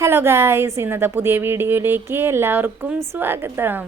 Hello guys, ഇന്നത്തെ പുതിയ വീഡിയോയിലേക്ക് എല്ലാവർക്കും സ്വാഗതം.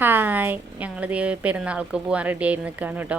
ഹായ്, ഞങ്ങളിത് പെരുന്നാൾക്ക് പോകാൻ റെഡി ആയി നിൽക്കുകയാണ് കേട്ടോ.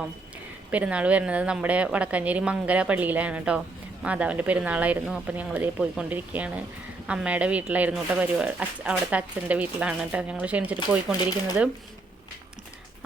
പെരുന്നാൾ വരുന്നത് നമ്മുടെ വടക്കാഞ്ചേരി മങ്കര പള്ളിയിലാണ് കേട്ടോ. മാതാവിൻ്റെ പെരുന്നാളായിരുന്നു. അപ്പോൾ ഞങ്ങളിതേ പോയിക്കൊണ്ടിരിക്കുകയാണ്. അമ്മയുടെ വീട്ടിലായിരുന്നു കേട്ടോ പരിപാടി. അവിടുത്തെ അച്ഛൻ്റെ വീട്ടിലാണ് കേട്ടോ ഞങ്ങൾ ക്ഷണിച്ചിട്ട് പോയിക്കൊണ്ടിരിക്കുന്നത്.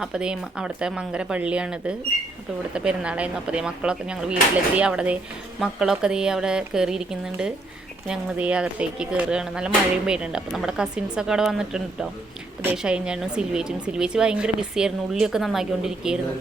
അപ്പോൾ ദേ അവിടുത്തെ മങ്കര പള്ളിയാണിത്. അപ്പോൾ ഇവിടുത്തെ പെരുന്നാളായിരുന്നു. അപ്പോൾ ദേ മക്കളൊക്കെ ഞങ്ങൾ വീട്ടിലെത്തി. അവിടെ മക്കളൊക്കെ അവിടെ കയറിയിരിക്കുന്നുണ്ട്. ഞങ്ങൾ അകത്തേക്ക് കയറുകയാണ്. നല്ല മഴയും പെയ്യുന്നുണ്ട്. അപ്പോൾ നമ്മുടെ കസിൻസൊക്കെ അവിടെ വന്നിട്ടുണ്ട് കേട്ടോ. അപ്പോൾ ഷൈൻചാണ്ടും സിൽവേച്ചി ഭയങ്കര ബിസിയായിരുന്നു. ഉള്ളിയൊക്കെ നന്നാക്കിക്കൊണ്ടിരിക്കുകയായിരുന്നു.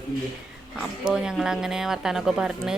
അപ്പോൾ ഞങ്ങളങ്ങനെ വർത്താനമൊക്കെ പറഞ്ഞ്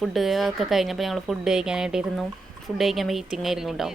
ഫുഡ് ഒക്കെ കഴിഞ്ഞപ്പോൾ ഞങ്ങൾ ഫുഡ് കഴിക്കാനായിട്ടിരുന്നു. ഫുഡ് കഴിക്കാൻ വെയിറ്റിംഗ് ആയിരുന്നു കേട്ടോ.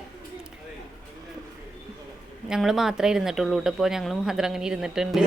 ഞങ്ങൾ മാത്രമേ ഇരുന്നിട്ടുള്ളൂ കേട്ടോ. അപ്പോൾ ഞങ്ങൾ മാത്രം അങ്ങനെ ഇരുന്നിട്ടുണ്ട്.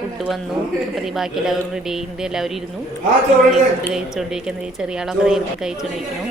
ഫുഡ് വന്നു. അപ്പോൾ ബാക്കി എല്ലാവരും റെഡി ആയിട്ടുണ്ട്. എല്ലാവരും ഇരുന്നു. ഫുഡ് കഴിച്ചുകൊണ്ടിരിക്കുന്നത് ചെറിയ ആളൊക്കെ ഇരുന്ന് കഴിച്ചുകൊണ്ടിരിക്കുന്നു.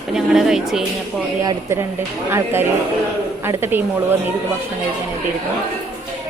അപ്പോൾ ഞങ്ങൾ കഴിച്ച് കഴിഞ്ഞപ്പോൾ അടുത്ത രണ്ട് ആൾക്കാർ അടുത്ത ടീമുകൾ വന്നിരുന്നു ഭക്ഷണം കഴിക്കാനായിട്ടിരുന്നു.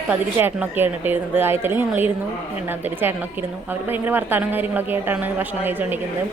അപ്പോൾ അതിൽ ചേട്ടനൊക്കെയാണ് ഇട്ടിരുന്നത്. ആദ്യത്തിൽ ഞങ്ങളിരുന്നു, രണ്ടാമത്തെ ചേട്ടനൊക്കെ ഇരുന്നു. അവർ ഭയങ്കര വർത്താനം കാര്യങ്ങളൊക്കെ ആയിട്ടാണ് ഭക്ഷണം കഴിച്ചുകൊണ്ടിരിക്കുന്നത്.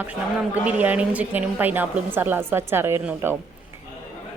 ഭക്ഷണം നമുക്ക് ബിരിയാണിയും ചിക്കനും പൈനാപ്പിളും സർലാസും അച്ചാറായിരുന്നു കേട്ടോ.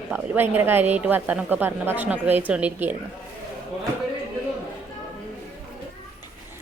അപ്പോൾ അവർ ഭയങ്കര കാര്യമായിട്ട് വർത്താനമൊക്കെ പറഞ്ഞ് ഭക്ഷണമൊക്കെ കഴിച്ചുകൊണ്ടിരിക്കുകയായിരുന്നു.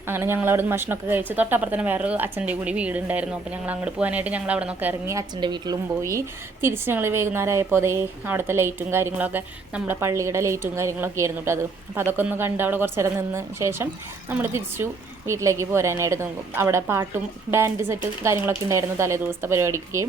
അങ്ങനെ ഞങ്ങൾ അവിടെ നിന്ന് ഭക്ഷണമൊക്കെ കഴിച്ച് തൊട്ടപ്പുറത്തന്നെ വേറൊരു അച്ഛൻ്റെ കൂടി വീടുണ്ടായിരുന്നു. അപ്പോൾ ഞങ്ങൾ അങ്ങോട്ട് പോകാനായിട്ട് ഞങ്ങൾ അവിടെ നിന്നൊക്കെ ഇറങ്ങി അച്ഛൻ്റെ വീട്ടിലും പോയി. തിരിച്ച് ഞങ്ങൾ വൈകുന്നേരമായപ്പോൾ അവിടുത്തെ ലൈറ്റും കാര്യങ്ങളൊക്കെ നമ്മുടെ പള്ളിയുടെ ലൈറ്റും കാര്യങ്ങളൊക്കെ ആയിരുന്നു കേട്ടോ അത്. അപ്പോൾ അതൊക്കെ ഒന്ന് കണ്ട് അവിടെ കുറച്ച് നേരം നിന്ന് ശേഷം നമ്മൾ തിരിച്ചു വീട്ടിലേക്ക് പോരാനായിട്ട് നോക്കും. അവിടെ പാട്ടും ബാൻഡ് സെറ്റ് കാര്യങ്ങളൊക്കെ ഉണ്ടായിരുന്നു തലേ ദിവസത്തെ പരിപാടിക്ക്.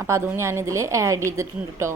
അപ്പോൾ അതും ഞാനിതിൽ ആഡ് ചെയ്തിട്ടുണ്ട് കേട്ടോ.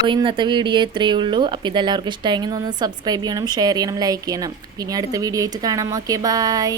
അപ്പോൾ ഇന്നത്തെ വീഡിയോ ഇത്രയേ ഉള്ളൂ. അപ്പോൾ ഇതെല്ലാവർക്കും ഇഷ്ടമായെങ്കിൽ ഒന്ന് സബ്സ്ക്രൈബ് ചെയ്യണം, ഷെയർ ചെയ്യണം, ലൈക്ക് ചെയ്യണം. പിന്നെ അടുത്ത വീഡിയോ ആയിട്ട് കാണാം. Okay, by.